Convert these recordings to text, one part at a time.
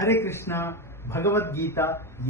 హరే కృష్ణ భగవద్గీత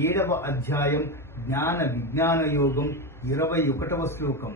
7వ అధ్యాయం జ్ఞాన విజ్ఞాన యోగం 21వ శ్లోకం.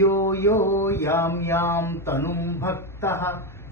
యో యో యాం యాం తనుం భక్తః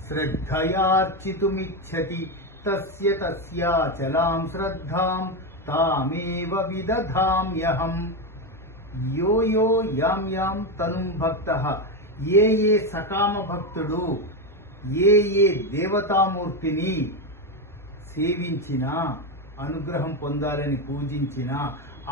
శ్రద్ధయార్చితుమిచ్చతి తస్య తస్యాచలాం శ్రద్ధాం తామేవ విదధామ్యహం. యో యో యాం యాం తనుం భక్తః, ఏ సకామ భక్తుడు ఏ దేవతామూర్తిని సేవించినా, అనుగ్రహం పొందాలని పూజించినా,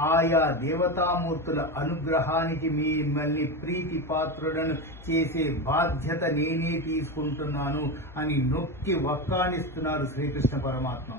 ఆయా దేవతామూర్తుల అనుగ్రహానికి మిమ్మల్ని ప్రీతి పాత్రులను చేసే బాధ్యత నేనే తీసుకుంటున్నాను అని నొక్కి వక్కాణిస్తున్నారు శ్రీకృష్ణ పరమాత్మ.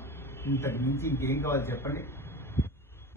ఇంతకు మించి ఇంకేం కావాలి చెప్పండి?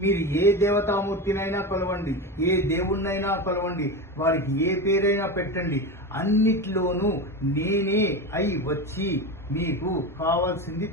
మీరు ఏ దేవతామూర్తినైనా కొలవండి, ఏ దేవుణ్ణైనా కొలవండి, వారికి ఏ పేరైనా పెట్టండి, అన్నిట్లోనూ నేనే అయి వచ్చి మీకు కావాల్సింది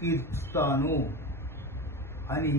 తీర్చుతాను అని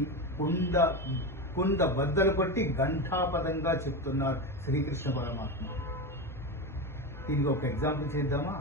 కుండ బద్దలు కొట్టి ఘంటాపదంగా చెప్తున్నారు శ్రీకృష్ణ పరమాత్మ. దీనికి ఒక ఎగ్జాంపుల్ చేద్దామా?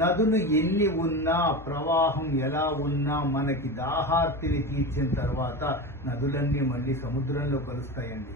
నదులు ఎన్ని ఉన్నా, ప్రవాహం ఎలా ఉన్నా, మనకి దాహార్తిని తీర్చిన తర్వాత నదులన్నీ మళ్ళీ సముద్రంలో కలుస్తాయండి.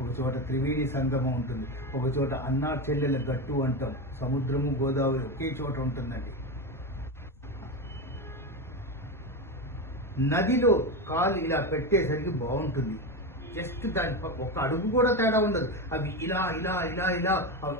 ఒక చోట త్రివేణి సంగమం ఉంటుంది, ఒక చోట అన్నా చెల్లెల గట్టు అంటాం. సముద్రము గోదావరి ఒకే చోట ఉంటుందండి. నదిలో కాలు ఇలా పెట్టేసరికి బాగుంటుంది, జస్ట్ దాని ఒక అడుగు కూడా తేడా ఉండదు. అవి ఇలా ఇలా ఇలా ఇలా,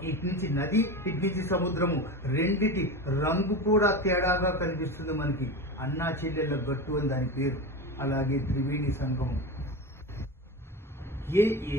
ఇటు నుంచి నది, ఇటు నుంచి సముద్రము, రెండిటి రంగు కూడా తేడాగా కనిపిస్తుంది మనకి. అన్నా చెల్లెళ్ళ గట్టు అని దాని పేరు. అలాగే త్రివేణి సంగమం.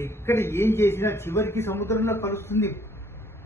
ఎక్కడ ఏం చేసినా చివరికి సముద్రంలో కలుస్తుంది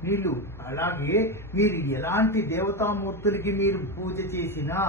నీళ్లు. అలాగే మీరు ఎలాంటి దేవతామూర్తులకి మీరు పూజ చేసినా,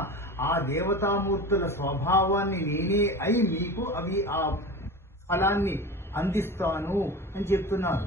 ఆ దేవతామూర్తుల స్వభావాన్ని నేనే అయి మీకు అవి ఆ ఫలాన్ని అందిస్తాను అని చెప్తున్నారు.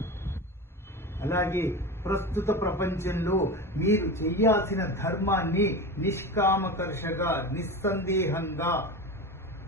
అలాగే ప్రస్తుత ప్రపంచంలో మీరు చేయాల్సిన ధర్మాన్ని నిష్కామకర్షగా, నిస్సందేహంగా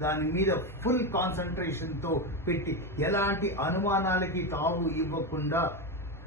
దాని మీద ఫుల్ కాన్సన్ట్రేషన్ తో పెట్టి, ఎలాంటి అనుమానాలకి తావు ఇవ్వకుండా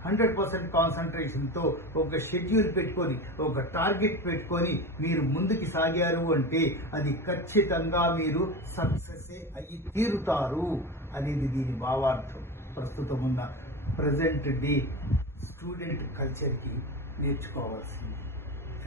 100% కాన్సన్ట్రేషన్ తో ఒక షెడ్యూల్ పెట్టుకొని, ఒక టార్గెట్ పెట్టుకొని మీరు ముందుకు సాగారు అంటే అది ఖచ్చితంగా మీరు సక్సెస్ అయ్యి తీరుతారు అనేది దీని భావార్థం. ప్రస్తుతం ఉన్న ప్రజెంట్ డే స్టూడెంట్ కల్చర్ కి నేర్చుకోవాల్సింది.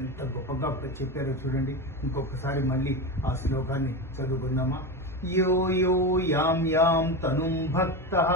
ఎంత గొప్పగా చెప్పారో చూడండి. ఇంకొకసారి మళ్ళీ ఆ శ్లోకాన్ని చదువుకుందామా? యో యో యాం యాం తనుం భక్తః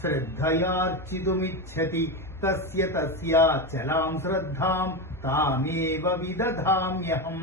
శ్రద్ధయార్చితుమిచ్చతి తస్య తస్యాచలాం శ్రద్ధాం తామేవ విదధామ్యహం.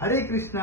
హరే కృష్ణ.